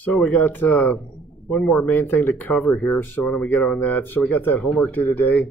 So we got one more main thing to cover here, so why don't we get on that. So we got that homework due today,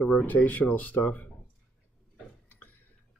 the rotational stuff.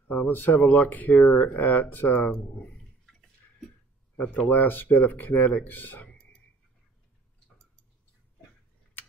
Let's have a look here at the last bit of kinetics.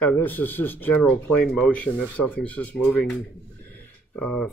And this is just general plane motion. If something's just moving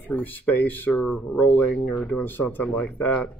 through space or rolling or doing something like that.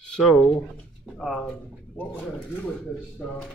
So what we're going to do with this stuff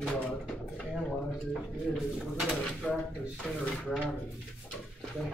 to analyze it is we're going to track the center of gravity. Okay?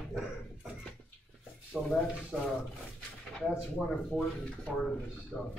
So that's one important part of this stuff.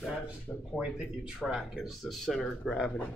That's the point that you track, is the center of gravity.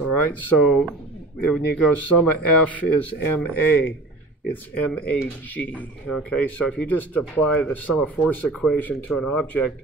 All right, so when you go sum of F is MA, it's MAG. Okay, so if you just apply the sum of force equation to an object,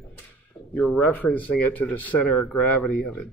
you're referencing it to the center of gravity of it.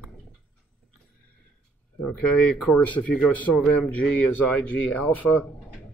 Okay, of course, if you go sum of MG is IG alpha,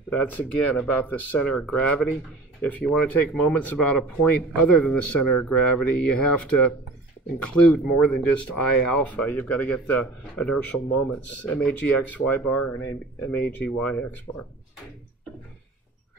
that's again about the center of gravity. If you want to take moments about a point other than the center of gravity, you have to include more than just I alpha. You've got to get the inertial moments, MAG XY bar and MAG YX bar.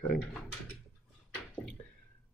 Okay.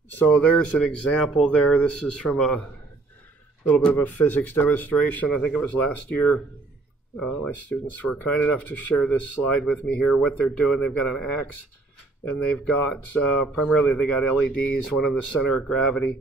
So there's an example there. This is from a little bit of a physics demonstration. I think it was last year. My students were kind enough to share this slide with me here. What they're doing, they've got an axe, and they've got, primarily they got LEDs, one on the center of gravity,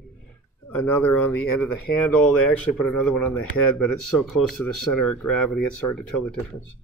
another on the end of the handle. They actually put another one on the head, but it's so close to the center of gravity, it's hard to tell the difference.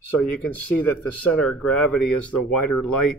So you can see that the center of gravity is the wider light.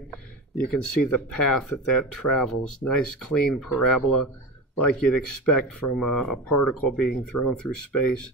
You can see the path that travels. Nice clean parabola like you'd expect from a particle being thrown through space.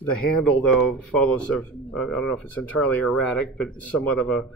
The handle, though, follows I don't know if it's entirely erratic, but somewhat of a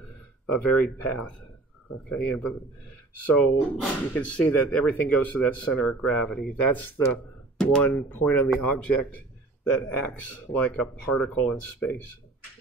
varied path. Okay, so you can see that everything goes to that center of gravity. That's the one point on the object that acts like a particle in space.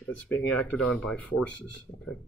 It's being acted on by forces. Okay,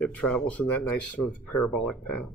it travels in that nice smooth parabolic path.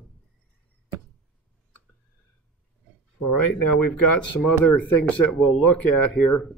All right, now we've got some other things that we'll look at here.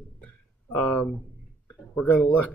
We're going to look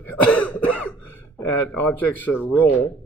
at objects that roll.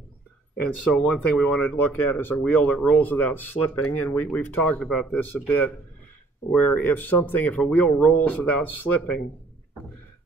And so one thing we want to look at is a wheel that rolls without slipping. And we've talked about this a bit, where if a wheel rolls without slipping,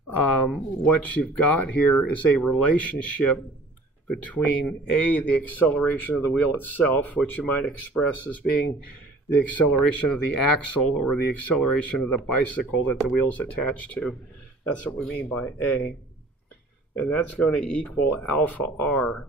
what you've got here is a relationship between the acceleration of the wheel itself, which you might express as being the acceleration of the axle or the acceleration of the bicycle that the wheel's attached to. That's what we mean by A. And that's going to equal alpha R,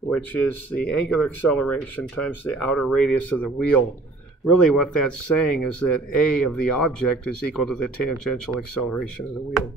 which is the angular acceleration times the outer radius of the wheel. Really what that's saying is that A of the object is equal to the tangential acceleration of the wheel.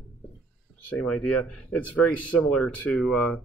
Same idea. It's very similar to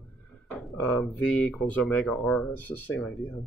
V equals omega R. It's the same idea.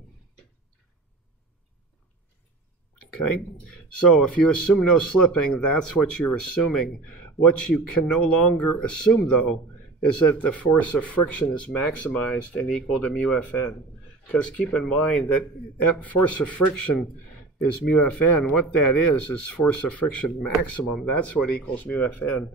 Okay, so if you assume no slipping, that's what you're assuming. What you can no longer assume, though, is that the force of friction is maximized and equal to mu Fn. Because keep in mind that force of friction is mu Fn. What that is force of friction maximum. That's what equals mu Fn.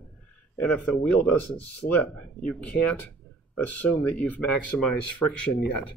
And if the wheel doesn't slip, you can't assume that you've maximized friction yet.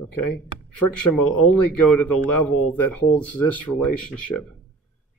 Okay? Friction will only go to the level that holds this relationship.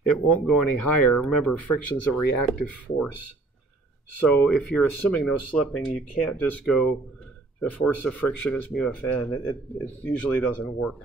It won't go any higher. Remember, friction's a reactive force. So if you're assuming no slipping, you can't just go, the force of friction is mu Fn. It usually doesn't work.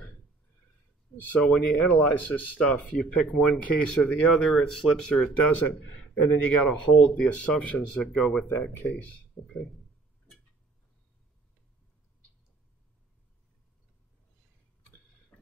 So when you analyze this stuff, you pick one case or the other, it slips or it doesn't, and then you got to hold the assumptions that go with that case. Okay.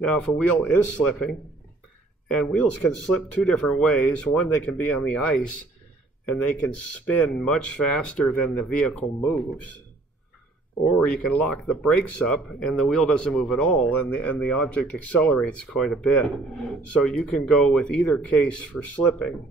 Now, if a wheel is slipping, and wheels can slip two different ways. One, they can be on the ice, and they can spin much faster than the vehicle moves. Or you can lock the brakes up, and the wheel doesn't move at all, and the object accelerates quite a bit. So you can go with either case for slipping.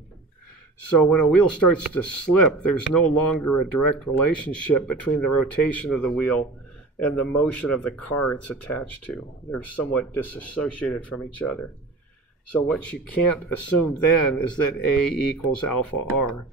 So when a wheel starts to slip, there's no longer a direct relationship between the rotation of the wheel and the motion of the car it's attached to. They're somewhat disassociated from each other. So what you can't assume then is that A equals alpha R.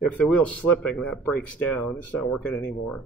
If the wheel's slipping, that breaks down. It's not working anymore.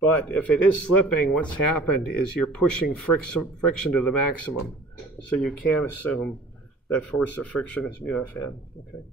But if it is slipping, what's happened is you're pushing friction to the maximum. So you can assume that force of friction is mu Fn. Okay.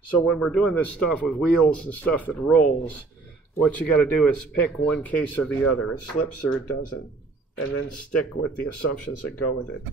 So when we're doing this stuff with wheels and stuff that rolls, what you got to do is pick one case or the other. It slips or it doesn't, and then stick with the assumptions that go with it.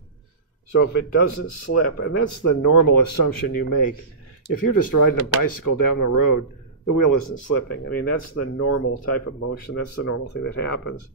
So if it doesn't slip, and that's the normal assumption you make. If you're just riding a bicycle down the road, the wheel isn't slipping. I mean, that's the normal type of motion. That's the normal thing that happens.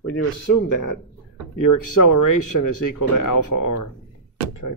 When you assume that, your acceleration is equal to alpha R. Okay.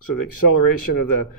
So the acceleration of the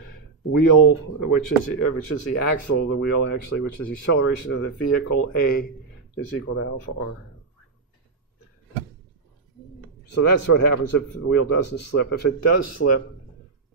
wheel, which is the axle of the wheel actually, which is the acceleration of the vehicle A, is equal to alpha R. So that's what happens if the wheel doesn't slip. If it does slip,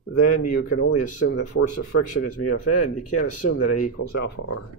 then you can only assume that force of friction is mu Fn. You can't assume that A equals alpha R.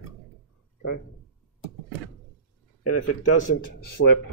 Okay? And if it doesn't slip,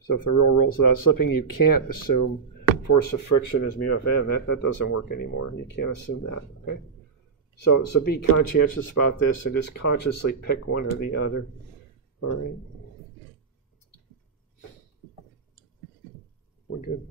so if the wheel rolls without slipping, you can't assume force of friction is mu Fn. That doesn't work anymore. You can't assume that. Okay? So be conscientious about this and just consciously pick one or the other. All right? We're good.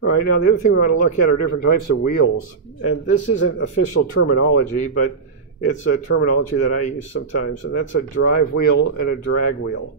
All right, now the other thing we want to look at are different types of wheels. And this isn't official terminology, but it's a terminology that I use sometimes, and that's a drive wheel and a drag wheel.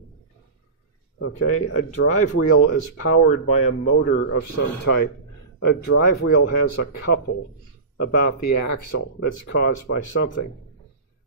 Okay, a drive wheel is powered by a motor of some type. A drive wheel has a couple about the axle that's caused by something.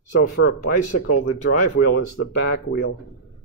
So for a bicycle, the drive wheel is the back wheel.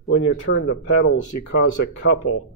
When you turn the pedals, you cause a couple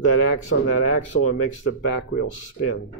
that acts on that axle and makes the back wheel spin.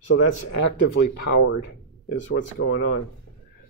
So that's actively powered is what's going on.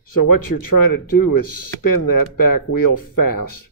So what you're trying to do is spin that back wheel fast.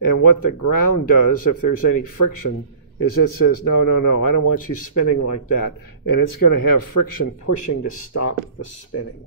And what the ground does, if there's any friction, is it says, no, no, no, I don't want you spinning like that. And it's going to have friction pushing to stop the spinning.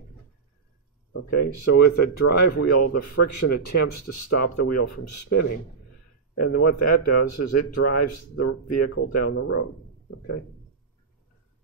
Okay, so with a drive wheel, the friction attempts to stop the wheel from spinning. And then what that does is it drives the vehicle down the road. Okay,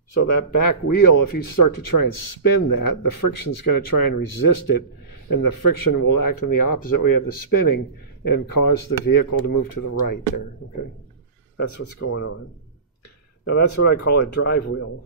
so that back wheel, if you start to try and spin that, the friction's going to try and resist it, and the friction will act in the opposite way of the spinning and cause the vehicle to move to the right there. Okay, that's what's going on. Now that's what I call a drive wheel.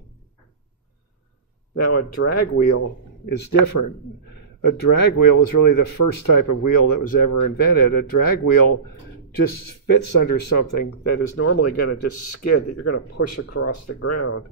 Now a drag wheel is different. A drag wheel is really the first type of wheel that was ever invented. A drag wheel just fits under something that is normally going to just skid, that you're going to push across the ground.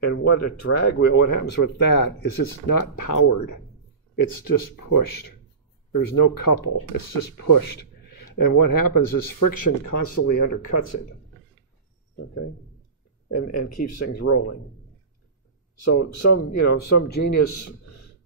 And what a drag wheel, what happens with that is it's not powered. It's just pushed. There's no couple. It's just pushed. And what happens is friction constantly undercuts it, okay, and keeps things rolling. So some genius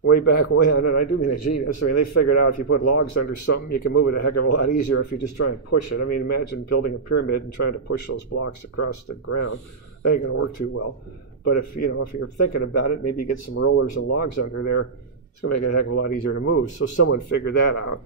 way back when, and I do mean a genius, I mean, they figured out if you put logs under something, you can move it a heck of a lot easier if you just try and push it. I mean, imagine building a pyramid and trying to push those blocks across the ground. That ain't going to work too well. But if you're thinking about it, maybe you get some rollers and logs under there, it's going to make it a heck of a lot easier to move. So someone figured that out.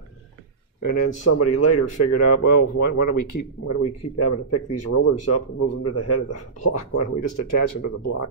And then somebody later figured out, well, why don't we keep having to pick these rollers up and move them to the head of the block? Why don't we just attach them to the block?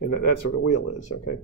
And that's what a wheel is, okay,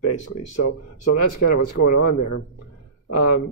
basically. So that's kind of what's going on there.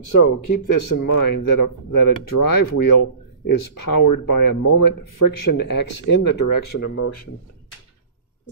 So keep this in mind, that a drive wheel is powered by a moment friction X in the direction of motion.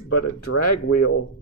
But a drag wheel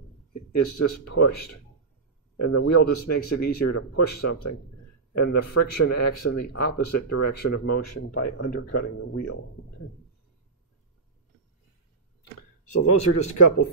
is just pushed. And the wheel just makes it easier to push something. And the friction acts in the opposite direction of motion by undercutting the wheel. Okay. So those are just a couple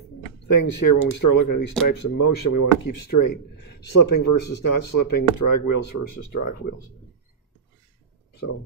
things here when we start looking at these types of motion we want to keep straight. Slipping versus not slipping, drag wheels versus drive wheels. So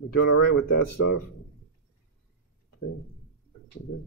we're doing all right with that stuff? Okay. Good.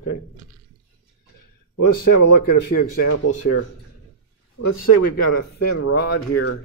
Okay. Well, let's have a look at a few examples here. Let's say we've got a thin rod here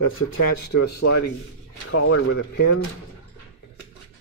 that's attached to a sliding collar with a pin.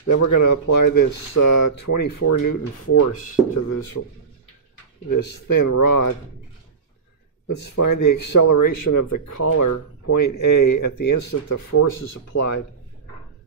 Then we're going to apply this 24 Newton force to this thin rod. Let's find the acceleration of the collar, point A, at the instant the force is applied.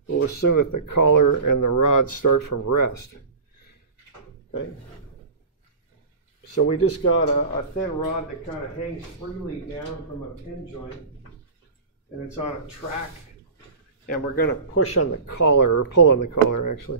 We'll assume that the collar and the rod start from rest. Okay. So we just got a thin rod that kind of hangs freely down from a pin joint, and it's on a track, and we're going to push on the collar, or pull on the collar actually,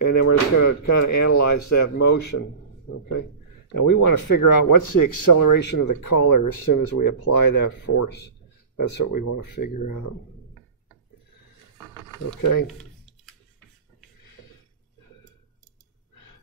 and then we're just going to kind of analyze that motion. Okay, and we want to figure out what's the acceleration of the collar as soon as we apply that force. That's what we want to figure out. Okay.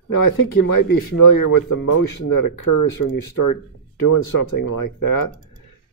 Now, I think you might be familiar with the motion that occurs when you start doing something like that.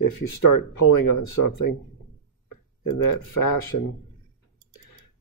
If you start pulling on something in that fashion.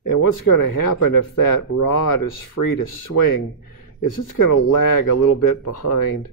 And what's going to happen if that rod is free to swing is it's going to lag a little bit behind.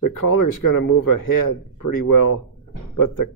The collar is going to move ahead pretty well, but the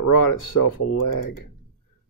rod itself will lag.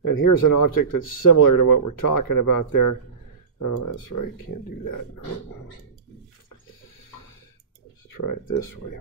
And here's an object that's similar to what we're talking about there. Oh, that's right, can't do that. Let's try it this way.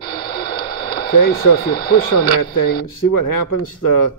Okay, so if you push on that thing, see what happens? The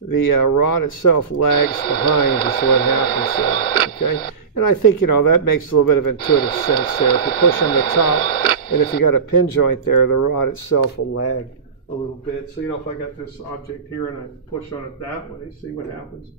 rod itself lags behind is what happens there, okay? And I think, that makes a little bit of intuitive sense there. If you push on the top, and if you got a pin joint there, the rod itself will lag a little bit. So, if I got this object here and I push on it that way, see what happens?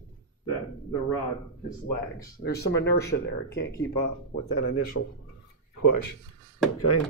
That the rod just lags. There's some inertia there. It can't keep up with that initial push, okay?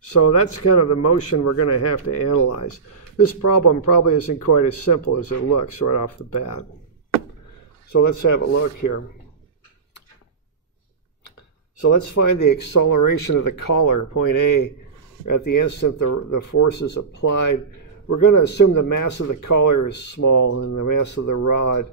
So that's kind of the motion we're going to have to analyze. This problem probably isn't quite as simple as it looks right off the bat. So let's have a look here. So let's find the acceleration of the collar, point A, at the instant the force is applied. We're going to assume the mass of the collar is small and the mass of the rod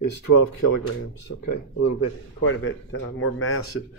is 12 kilograms, okay? A little bit, quite a bit more massive.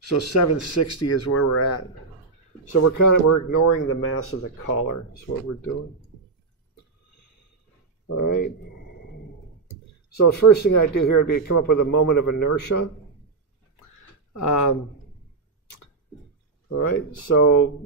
So 760 is where we're at. So we're ignoring the mass of the collar. That's what we're doing. All right. So the first thing I do here would be to come up with a moment of inertia. All right, so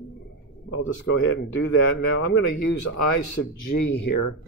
I'll just go ahead and do that. Now I'm going to use I sub g here.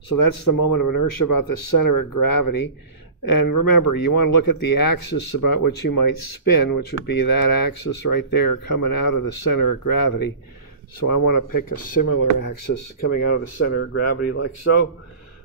So that's the moment of inertia about the center of gravity. And remember, you want to look at the axis about which you might spin, which would be that axis right there coming out of the center of gravity. So I want to pick a similar axis coming out of the center of gravity like so.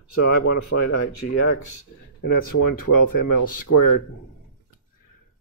So I want to find IGX, and that's 1/12 ml squared.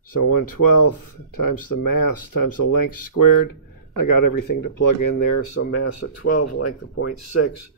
So 1/12 times the mass times the length squared. I got everything to plug in there. So mass of 12, length of 0.6,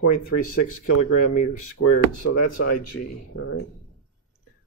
0.36 kilogram meters squared. So that's IG, all right?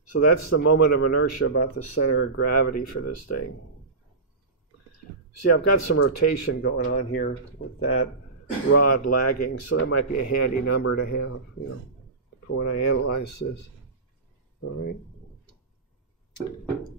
So that's the moment of inertia about the center of gravity for this thing. See, I've got some rotation going on here with that rod lagging, so that might be a handy number to have, for when I analyze this. All right.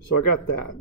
So I got that.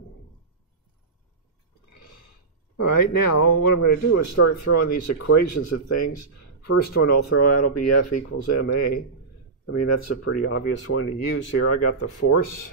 All right, now what I'm going to do is start throwing these equations at things. First one I'll throw out will be F equals ma. I mean, that's a pretty obvious one to use here. I got the force,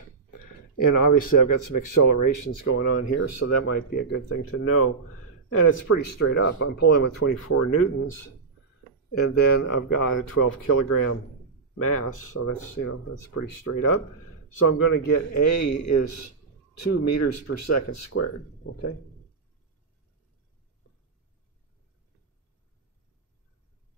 and obviously I've got some accelerations going on here, so that might be a good thing to know. And it's pretty straight up. I'm pulling with 24 newtons, and then I've got a 12 kilogram mass, so that's, that's pretty straight up. So I'm going to get A is 2 meters per second squared, okay?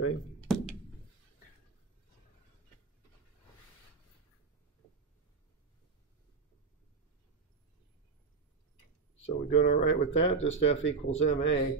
Okay. So we're doing all right with that, just F equals ma.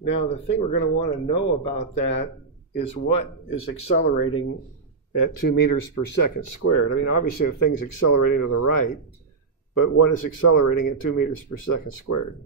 Now the thing we're going to want to know about that is what is accelerating at 2 meters per second squared. I mean, obviously the thing's accelerating to the right, but what is accelerating at 2 meters per second squared?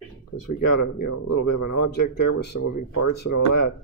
Because we got a little bit of an object there with some moving parts and all that.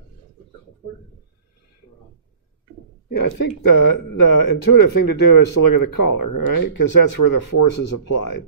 Yeah, I think the intuitive thing to do is to look at the collar, all right? Because that's where the force is applied.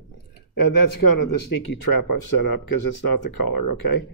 And that's kind of the sneaky trap I've set up because it's not the collar, okay?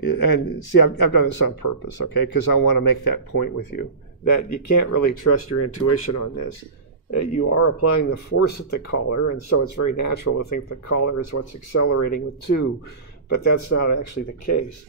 and see, I've done this on purpose, okay, because I want to make that point with you, that you can't really trust your intuition on this. You are applying the force at the collar, and so it's very natural to think the collar is what's accelerating with 2, but that's not actually the case,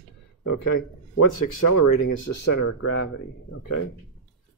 okay? What's accelerating is the center of gravity, okay?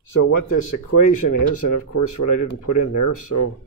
So what this equation is, and of course what I didn't put in there, so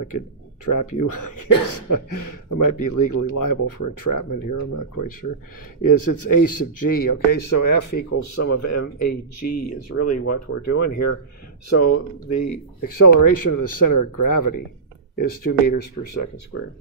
I could trap you, I guess I might be legally liable for entrapment here, I'm not quite sure, is it's a sub g, okay? So F equals sum of mag is really what we're doing here. So the acceleration of the center of gravity is 2 meters per second squared,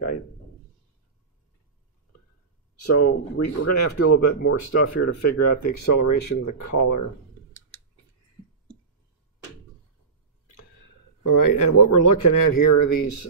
okay? So we're going to have to do a little bit more stuff here to figure out the acceleration of the collar. All right, and what we're looking at here are these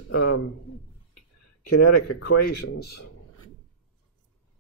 kinetic equations.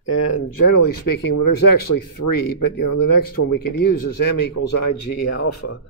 And generally speaking, well, there's actually 3, but the next one we could use is m equals ig alpha.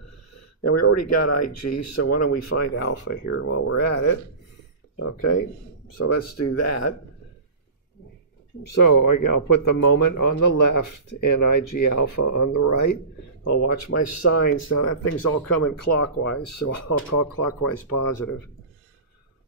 And we already got ig, so why don't we find alpha here while we're at it? Okay, so let's do that. So I'll put the moment on the left and ig alpha on the right. I'll watch my signs. Now that thing's all coming clockwise, so I'll call clockwise positive.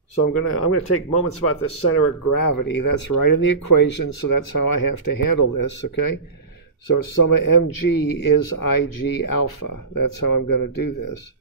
So I'm gonna take moments about the center of gravity. That's right in the equation, so that's how I have to handle this, okay? So sum of mg is ig alpha. That's how I'm going to do this.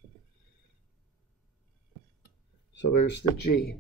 So there's the g.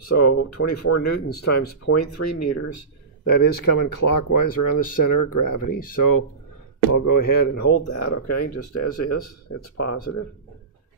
So 24 newtons times 0.3 meters. That is coming clockwise around the center of gravity. So I'll go ahead and hold that, okay, just as is. It's positive.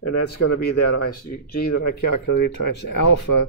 And that's going to be that ig that I calculated times alpha.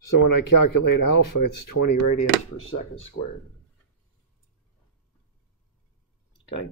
So when I calculate alpha, it's 20 radians per second squared. Okay.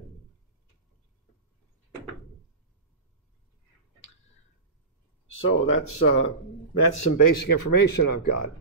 So that's some basic information I've got.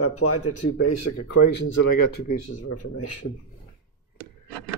I applied the 2 basic equations and I got 2 pieces of information.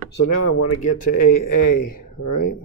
So now I want to get to AA, all right?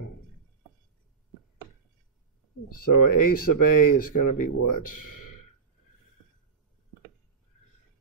So A sub A is going to be what?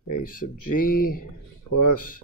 A sub G plus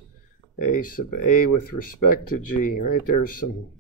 A sub A with respect to G, right? There's some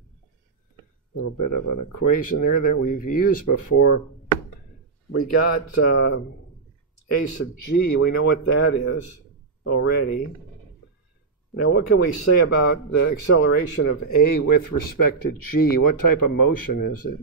little bit of an equation there that we've used before. We got A sub G, we know what that is already. Now what can we say about the acceleration of A with respect to G? What type of motion is it?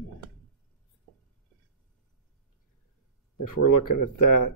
If we're looking at that,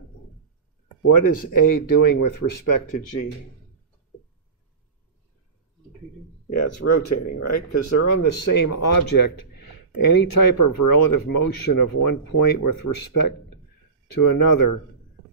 what is A doing with respect to G? Rotating. Yeah, it's rotating, right? Because they're on the same object. Any type of relative motion of one point with respect to another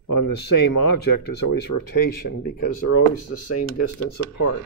on the same object is always rotation because they're always the same distance apart.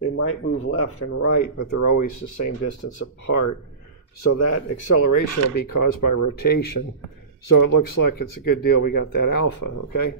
They might move left and right, but they're always the same distance apart. So that acceleration will be caused by rotation. So it looks like it's a good deal we got that alpha, okay?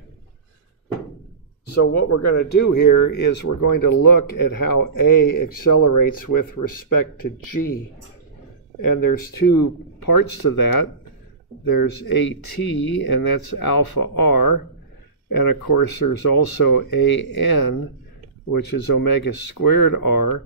So what we're going to do here is we're going to look at how A accelerates with respect to G. And there's 2 parts to that. There's AT, and that's alpha R. And of course, there's also AN, which is omega squared R.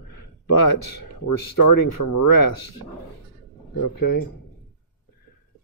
But we're starting from rest, okay?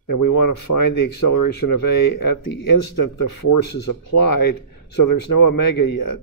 And we want to find the acceleration of A at the instant the force is applied. So there's no omega yet.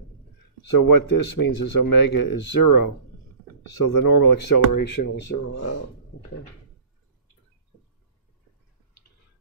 So what this means is omega is 0. So the normal acceleration will 0 out. Okay.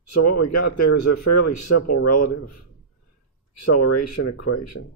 So what we got there is a fairly simple relative acceleration equation.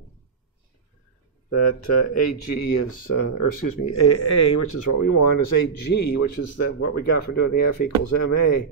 That AG is, AA, which is what we want, is AG, which is what we got from doing the F equals MA,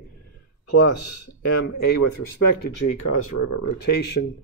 plus MA with respect to G caused by rotation,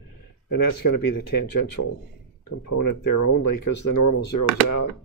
and that's going to be the tangential component there only because the normal zeroes out.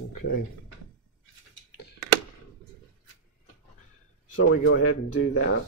Okay. So we go ahead and do that.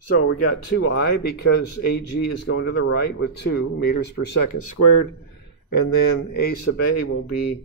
So we got 2I because AG is going to the right with 2 meters per second squared, and then A sub A will be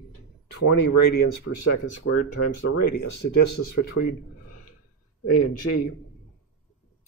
20 radians per second squared times the radius, the distance between A and G.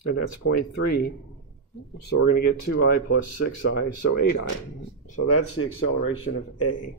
and that's 0.3. So we're going to get 2i plus 6i, so 8i. So that's the acceleration of A.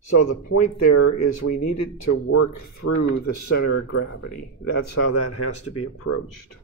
So the point there is we needed to work through the center of gravity. That's how that has to be approached.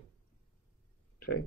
Okay.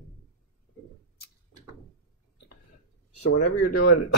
So whenever you're doing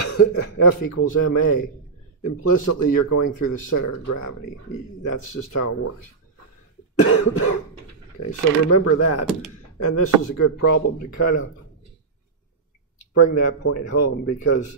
F equals ma, implicitly you're going through the center of gravity. That's just how it works. Okay, so remember that. And this is a good problem to kind of bring that point home, because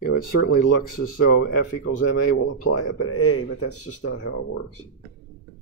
it certainly looks as though F equals ma will apply up at A, but that's just not how it works.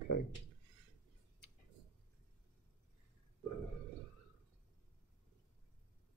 Okay.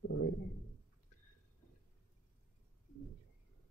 All right.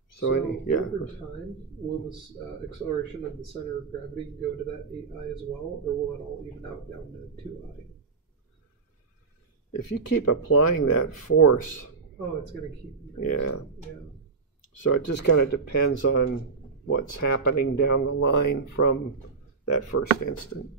So over time, will this acceleration of the center of gravity go to that 8i as well, or will it all even out down to 2i? If you keep applying that force, oh, it's going to keep. Yeah. So it just kind of depends on what's happening down the line from that first instant.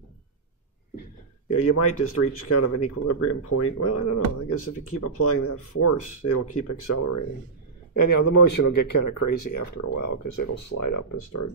Yeah, you might just reach kind of an equilibrium point. Well, I don't know. I guess if you keep applying that force, it'll keep accelerating. And, the motion will get kind of crazy after a while, because it'll slide up and start,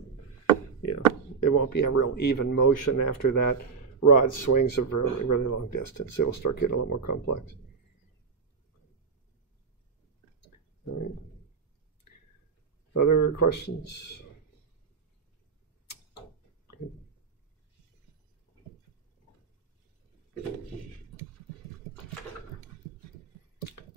it won't be a real even motion after that rod swings a really, really long distance. It'll start getting a little more complex. All right. Other questions? Okay.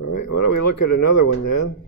All right, why don't we look at another one then?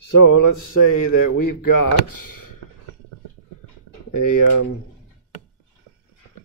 So let's say that we've got a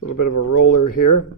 little bit of a roller here,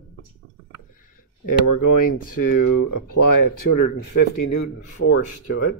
and we're going to apply a 250 Newton force to it.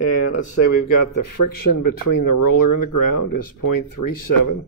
And let's say we've got the friction between the roller and the ground is 0.37.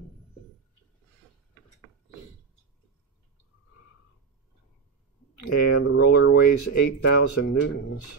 And the roller weighs 8,000 newtons.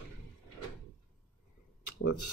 Let's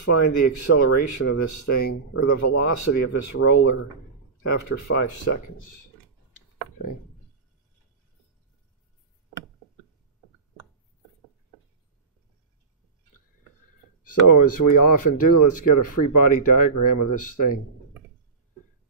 find the acceleration of this thing, or the velocity of this roller after 5 seconds. Okay. So as we often do, let's get a free body diagram of this thing.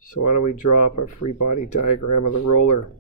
So why don't we draw up a free body diagram of the roller?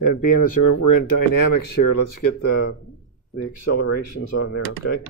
And being as we're in dynamics here, let's get the accelerations on there, okay?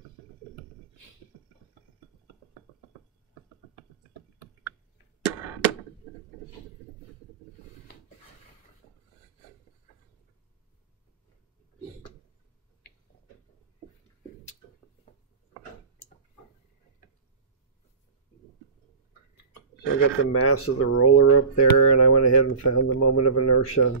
So I got the mass of the roller up there, and I went ahead and found the moment of inertia.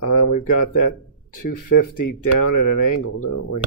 We've got that 250 down at an angle, don't we?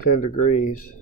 10 degrees.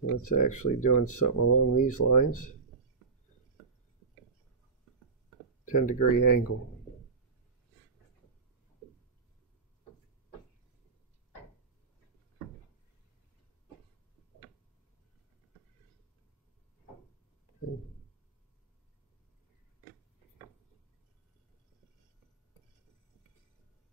So that's actually doing something along these lines. 10-degree angle.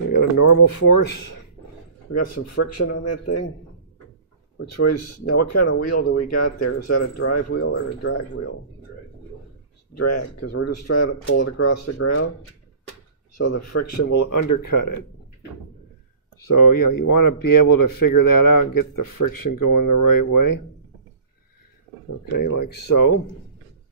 We got a normal force. We got some friction on that thing. Which weighs, now what kind of wheel do we got there? Is that a drive wheel or a drag wheel? Drag wheel. Drag, because we're just trying to pull it across the ground. So the friction will undercut it. So, you want to be able to figure that out and get the friction going the right way. Okay, like so.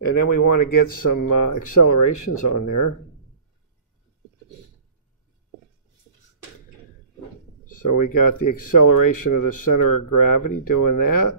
And then we want to get some accelerations on there. So we got the acceleration of the center of gravity doing that.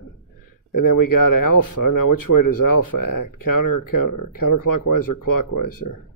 And then we got alpha. Now, which way does alpha act? Counterclockwise or clockwise there?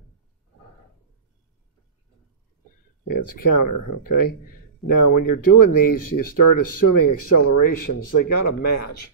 Yeah, it's counter, okay? Now, when you're doing these, you start assuming accelerations. They got to match.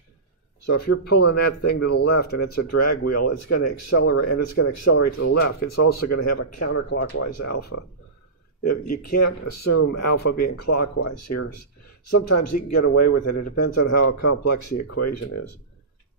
So if you're pulling that thing to the left and it's a drag wheel, it's going to accelerate, and it's going to accelerate to the left. It's also going to have a counterclockwise alpha. You can't assume alpha being clockwise here. Sometimes you can get away with it. It depends on how complex the equation is.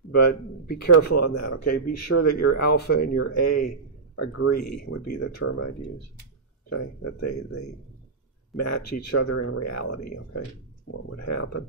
But be careful on that, okay? Be sure that your alpha and your A agree would be the term I'd use, okay? That they match each other in reality, okay? What would happen?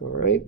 All right.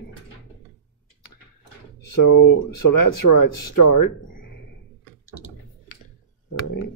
So that's where I'd start. All right.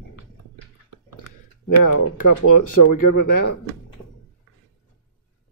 Now, so we good with that?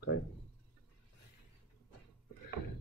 Okay.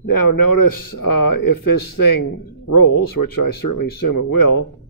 Now notice if this thing rolls, which I certainly assume it will,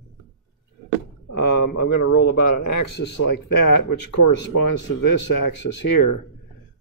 I'm going to roll about an axis like that, which corresponds to this axis here.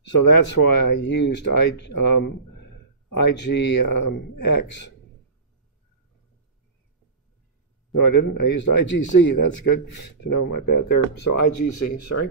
So that's why I used IGX. No, I didn't. I used IGZ. That's good to know. My bad there. So IGZ, sorry.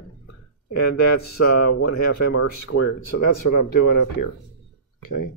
And that's 1/2 mr squared. So that's what I'm doing up here. Okay.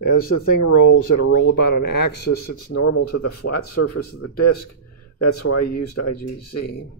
As the thing rolls, it'll roll about an axis that's normal to the flat surface of the disk. That's why I used IGZ.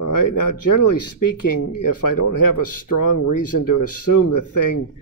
All right. Now, generally speaking, if I don't have a strong reason to assume the thing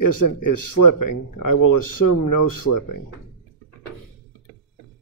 is slipping, I will assume no slipping.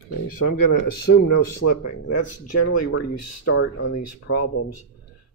Okay, so I'm going to assume no slipping. That's generally where you start on these problems,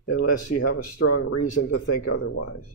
unless you have a strong reason to think otherwise.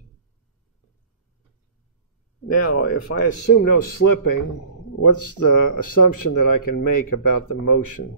Now, if I assume no slipping, what's the assumption that I can make about the motion?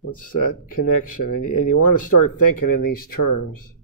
What's that connection? And you want to start thinking in these terms.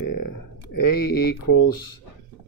Yeah, A equals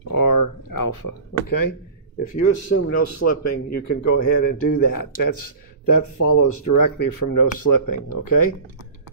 R alpha, okay? If you assume no slipping, you can go ahead and do that. That follows directly from no slipping, okay?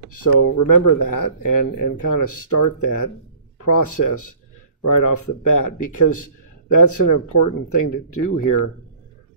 So remember that and kind of start that process right off the bat, because that's an important thing to do here,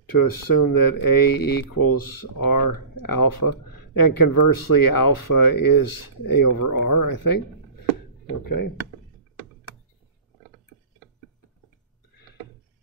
to assume that A equals R alpha. And conversely, alpha is A over R, I think. Okay.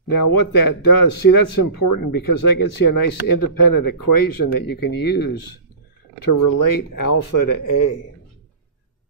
Now what that does, see, that's important because that gets you a nice independent equation that you can use to relate alpha to A.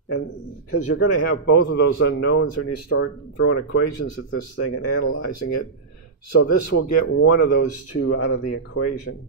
And because you're going to have both of those unknowns when you start throwing equations at this thing and analyzing it. So this will get one of those two out of the equation.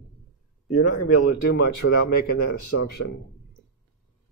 You're not going to be able to do much without making that assumption,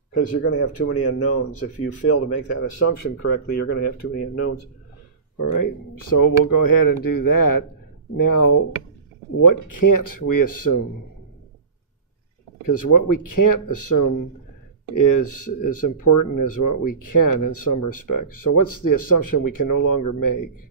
because you're going to have too many unknowns. If you fail to make that assumption correctly, you're going to have too many unknowns. All right, so we'll go ahead and do that. Now, what can't we assume? Because what we can't assume is as important as what we can in some respects. So what's the assumption we can no longer make?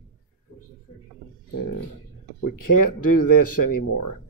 We can't do this anymore.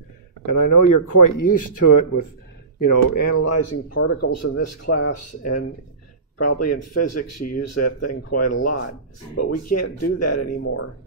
And I know you're quite used to it with, analyzing particles in this class, and probably in physics you use that thing quite a lot. But we can't do that anymore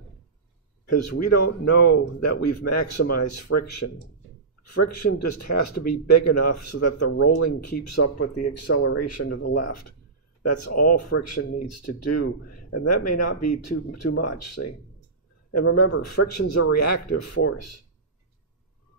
because we don't know that we've maximized friction. Friction just has to be big enough so that the rolling keeps up with the acceleration to the left. That's all friction needs to do. And that may not be too much, see? And remember, friction's a reactive force.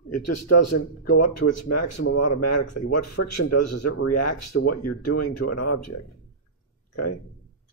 It just doesn't go up to its maximum automatically. What friction does is it reacts to what you're doing to an object. Okay?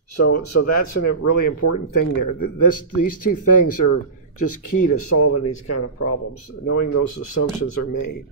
So that's a really important thing there. These two things are just key to solving these kind of problems, knowing those assumptions are made.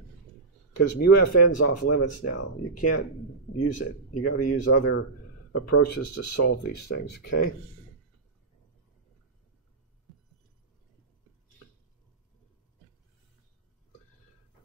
Because mu-Fn's off limits now. You can't use it. You got to use other approaches to solve these things, okay?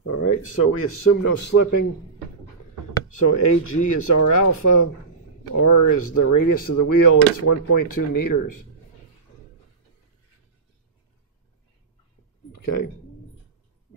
All right, so we assume no slipping. So AG is R alpha. R is the radius of the wheel. It's 1.2 meters. Okay,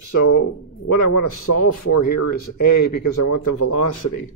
So what I want to solve for here is A, because I want the velocity.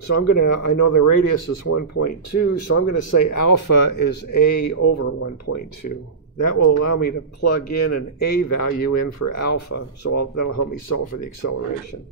So I know the radius is 1.2, so I'm going to say alpha is A over 1.2. That will allow me to plug in an A value in for alpha, so that'll help me solve for the acceleration.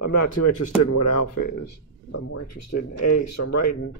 I'm not too interested in what alpha is. I'm more interested in A, so I'm writing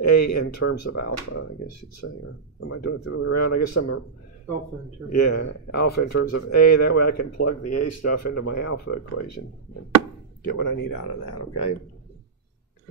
A in terms of alpha, I guess you'd say. Or am I doing it the other way around? I guess I'm alpha in terms alpha in terms of A. That way I can plug the A stuff into my alpha equation and get what I need out of that, okay?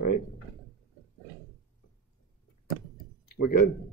All right? We good?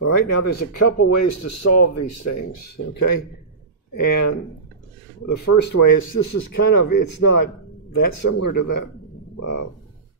All right, now there's a couple ways to solve these things, okay? And the first way is, it's not that similar to that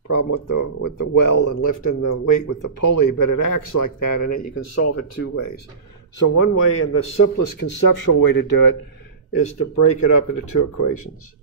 problem with the well and lifting the weight with the pulley, but it acts like that, and you can solve it two ways. So one way, and the simplest conceptual way to do it, is to break it up into two equations.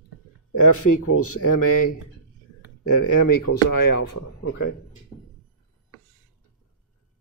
F equals ma and m equals I alpha, okay?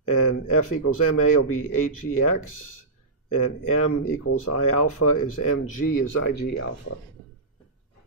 And F equals ma will be hgx, and m equals I alpha is mg is ig alpha.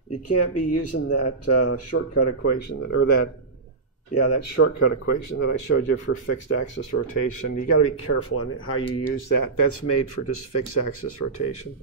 You can't be using that shortcut equation, that shortcut equation that I showed you for fixed axis rotation. You got to be careful on how you use that. That's made for just fixed axis rotation.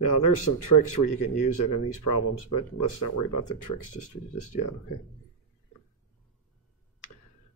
Now, there's some tricks where you can use it in these problems, but let's not worry about the tricks just yet, okay?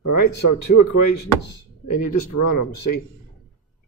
All right, so two equations, and you just run them, see?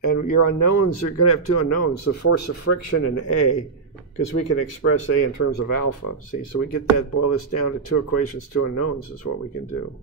And your unknowns, you're going to have two unknowns, the force of friction and A, because we can express A in terms of alpha, see? So we get that, boil this down to two equations, two unknowns is what we can do.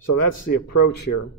So that's the approach here.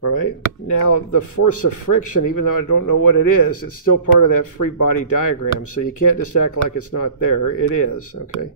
All right, now the force of friction, even though I don't know what it is, it's still part of that free body diagram, so you can't just act like it's not there. It is, okay?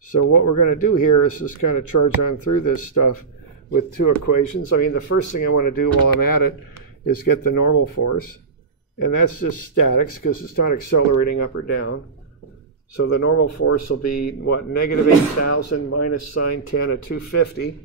So what we're going to do here is just kind of charge on through this stuff with two equations. I mean, the first thing I want to do while I'm at it is get the normal force, and that's just statics because it's not accelerating up or down. So the normal force will be, what, negative 8,000 minus sine 10 at 250.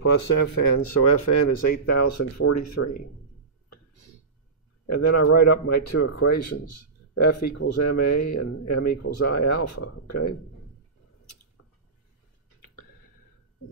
Plus Fn, so Fn is 8,043. And then I write up my two equations. F equals ma and m equals I alpha, okay?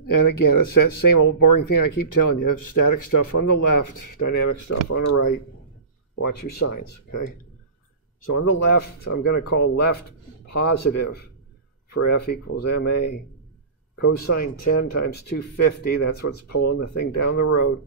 And again, it's that same old boring thing I keep telling you. Static stuff on the left, dynamic stuff on the right. Watch your signs, okay? So on the left, I'm going to call left positive for F equals ma. Cosine 10 times 250, that's what's pulling the thing down the road,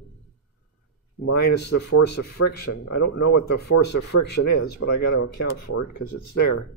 minus the force of friction. I don't know what the force of friction is, but I got to account for it because it's there.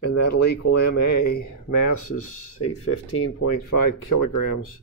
And that'll equal ma. Mass is 815.5 kilograms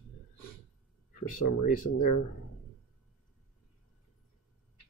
for some reason there.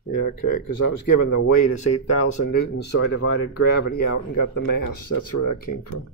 Yeah, okay, because I was given the weight is 8,000 newtons, so I divided gravity out and got the mass. That's where that came from.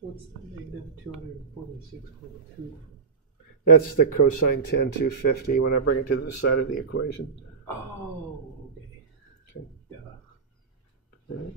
What's the negative 246.2? That's the cosine 10, 250 when I bring it to the side of the equation. Oh, okay. Yeah. Right.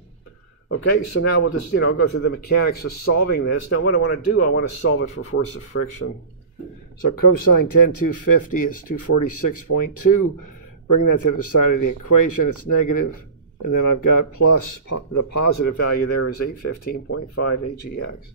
Okay, so now we'll just, go through the mechanics of solving this. Now what I want to do, I want to solve it for force of friction. So cosine 10, 250 is 246.2. Bring that to the side of the equation, it's negative. And then I've got plus, the positive value there is 815.5 AGX.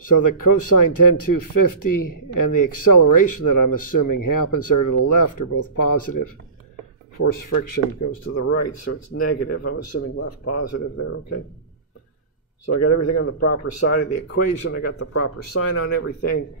So the cosine 10, 250 and the acceleration that I'm assuming happens there to the left are both positive. Force friction goes to the right, so it's negative. I'm assuming left positive there, okay? So I got everything on the proper side of the equation. I got the proper sign on everything.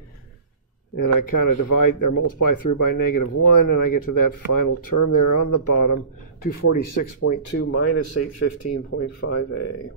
And I kind of divide or multiply through by -1, and I get to that final term there on the bottom, 246.2 minus 815.5A.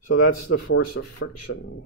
So that's the force of friction.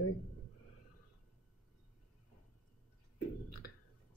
Okay.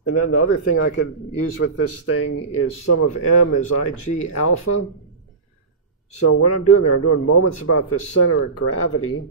And then the other thing I could use with this thing is sum of m is Ig alpha. So what I'm doing there, I'm doing moments about the center of gravity.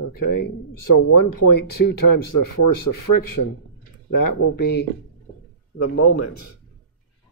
Okay, so 1.2 times the force of friction, that will be the moment.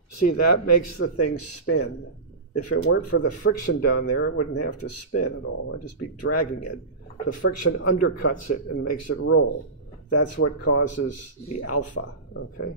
See, that makes the thing spin. if it weren't for the friction down there, it wouldn't have to spin at all. I'd just be dragging it. The friction undercuts it and makes it roll. That's what causes the alpha, okay?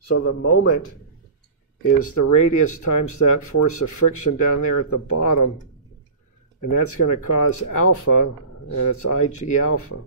So the moment is the radius times that force of friction down there at the bottom, and that's going to cause alpha, and it's IG alpha.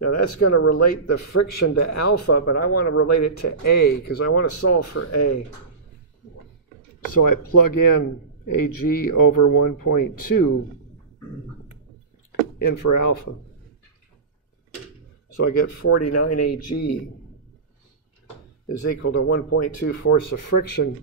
Now that's going to relate the friction to alpha, but I want to relate it to A, because I want to solve for A. So I plug in AG over 1.2 in for alpha. So I get 49 AG is equal to 1.2 force of friction.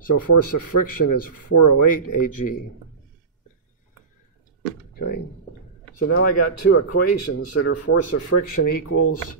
So force of friction is 408 AG. Okay. So now I got two equations that are force of friction equals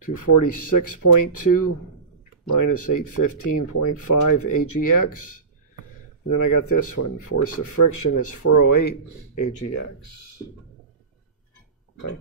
246.2 minus 815.5 AGX. And then I got this one, force of friction is 408 AGX. Okay.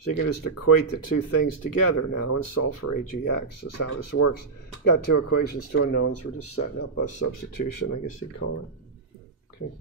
So you can just equate the two things together now and solve for AGX. That's how this works. Got two equations, two unknowns. We're just setting up a substitution, I guess you'd call it. Okay.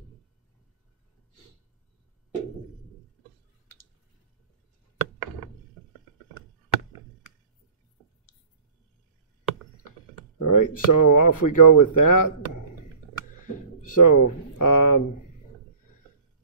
All right, so off we go with that. So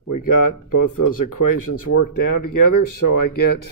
we got both those equations worked down together. So I get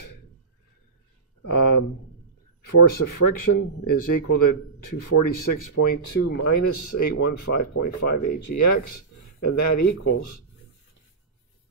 force of friction is equal to 246.2 minus 815.5 AGX, and that equals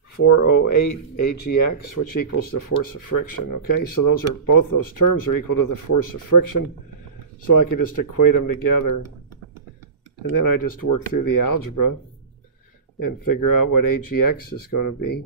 408 AGX, which equals the force of friction. Okay, so those are both those terms are equal to the force of friction. So I could just equate them together. And then I just work through the algebra and figure out what AGX is going to be.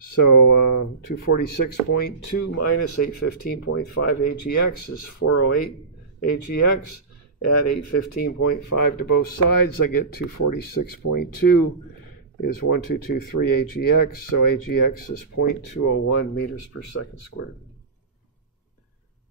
So 246.2 minus 815.5 AGX is 408 AGX. Add 815.5 to both sides, I get 246.2 is 1223 AGX. So AGX is 0.201 meters per second squared.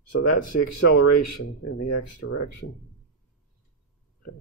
So that's the acceleration in the x direction. Okay.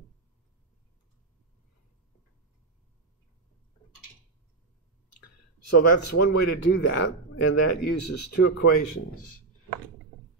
So that's one way to do that, and that uses two equations,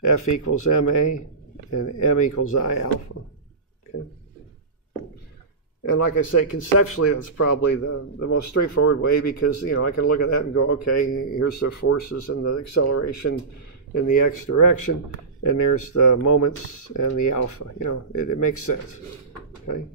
F equals ma and m equals I alpha. Okay. And like I say, conceptually, that's probably the most straightforward way, because I can look at that and go, okay, here's the forces and the acceleration in the x direction, and there's the moments and the alpha. It makes sense. Okay.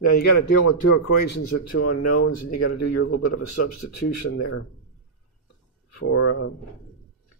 Now you got to deal with two equations and two unknowns, and you got to do your little bit of a substitution there for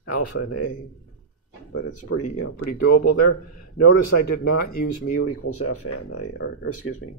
alpha and A, but it's pretty pretty doable there. Notice I did not use mu equals Fn, or excuse me,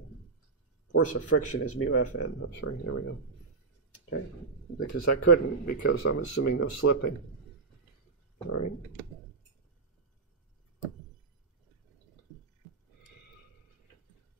force of friction is mu Fn. I'm sorry. There we go. Okay, because I couldn't, because I'm assuming no slipping. All right.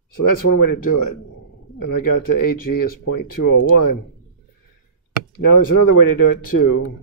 So that's one way to do it. And I got to AG as 0.201. Now there's another way to do it too.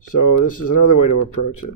So this is another way to approach it.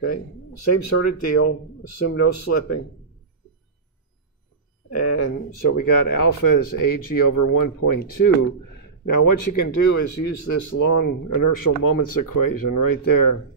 Okay, same sort of deal. Assume no slipping. And so we got alpha is AG over 1.2. Now what you can do is use this long inertial moments equation right there.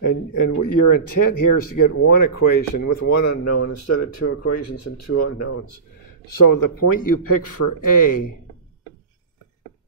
And your intent here is to get one equation with one unknown instead of two equations and two unknowns. So the point you pick for A,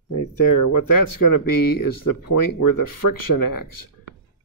right there, what that's going to be is the point where the friction acts,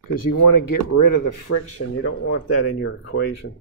because you want to get rid of the friction. You don't want that in your equation.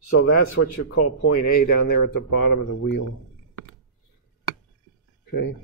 So that's what you call point A down there at the bottom of the wheel. Okay.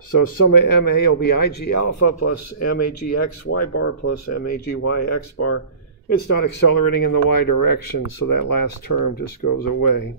So summa MA will be IG alpha plus MAGX y bar plus MAGY x bar. It's not accelerating in the y direction, so that last term just goes away.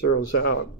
Zeroes out.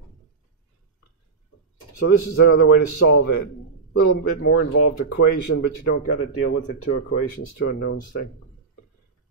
So this is another way to solve it. A little bit more involved equation, but you don't got to deal with the two equations, two unknowns thing.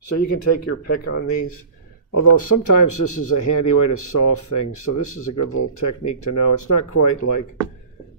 So you can take your pick on these. Although sometimes this is a handy way to solve things. So this is a good little technique to know. It's not quite like,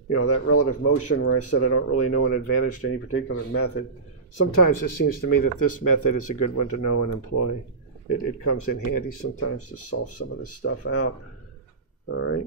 you know, that relative motion where I said I don't really know an advantage to any particular method. Sometimes it seems to me that this method is a good one to know and employ. It comes in handy sometimes to solve some of this stuff out. All right.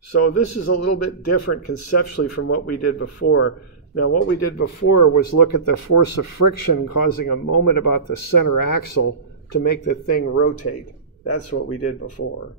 So this is a little bit different conceptually from what we did before. Now what we did before was look at the force of friction causing a moment about the center axle to make the thing rotate. That's what we did before.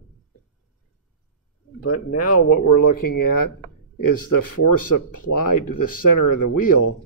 But now what we're looking at is the force applied to the center of the wheel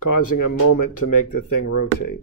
causing a moment to make the thing rotate.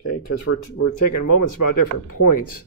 Okay, because we're taking moments about different points.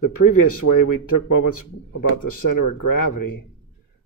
The previous way we took moments about the center of gravity.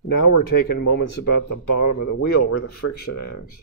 Now we're taking moments about the bottom of the wheel where the friction acts.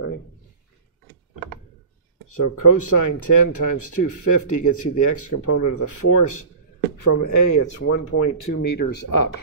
Okay. So cosine 10 times 250 gets you the x component of the force. From A, it's 1.2 meters up,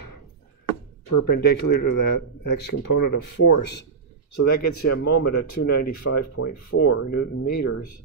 perpendicular to that x component of force. So that gets you a moment of 295.4 Newton meters.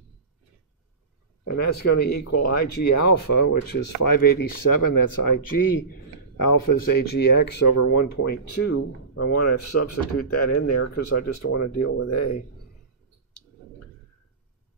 And that's going to equal Ig alpha, which is 587. That's Ig. Alpha is AGX over 1.2. I want to substitute that in there because I just don't want to deal with A.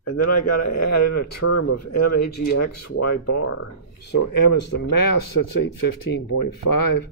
And then I got to add in a term of MAGX Y bar. So M is the mass, that's 815.5.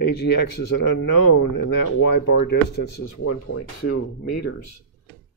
AGX is an unknown, and that Y bar distance is 1.2 meters.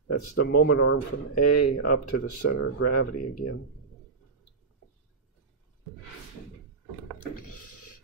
That's the moment arm from A up to the center of gravity again.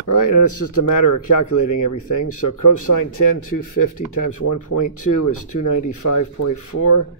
All right, and it's just a matter of calculating everything. So cosine 10, 250 times 1.2 is 295.4.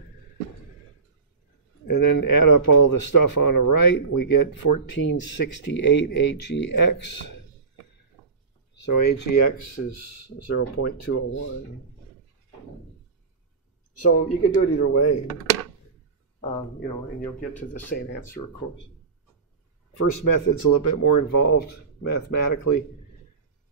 And then add up all the stuff on the right, we get 1468 AGX. So AGX is 0.201. So you could do it either way, you know, and you'll get to the same answer, of course. First method's a little bit more involved mathematically,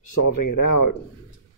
solving it out.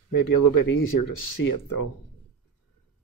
Maybe a little bit easier to see it, though.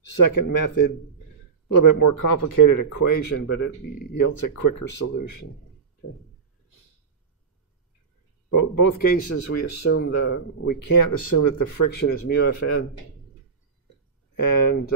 Second method, a little bit more complicated equation, but it yields a quicker solution. Okay. Both cases, we can't assume that the friction is mu Fn, and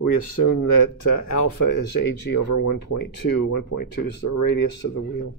we assume that alpha is Ag over 1.2. 1.2 is the radius of the wheel.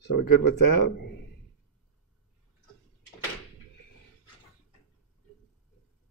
So we're good with that?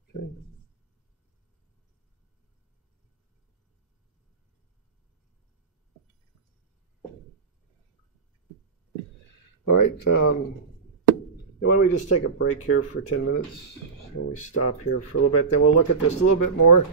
Okay. All right. Why don't we just take a break here for 10 minutes? So we stop here for a little bit. Then we'll look at this a little bit more.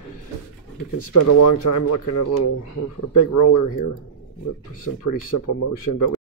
We can spend a long time looking at a big roller here with some pretty simple motion, but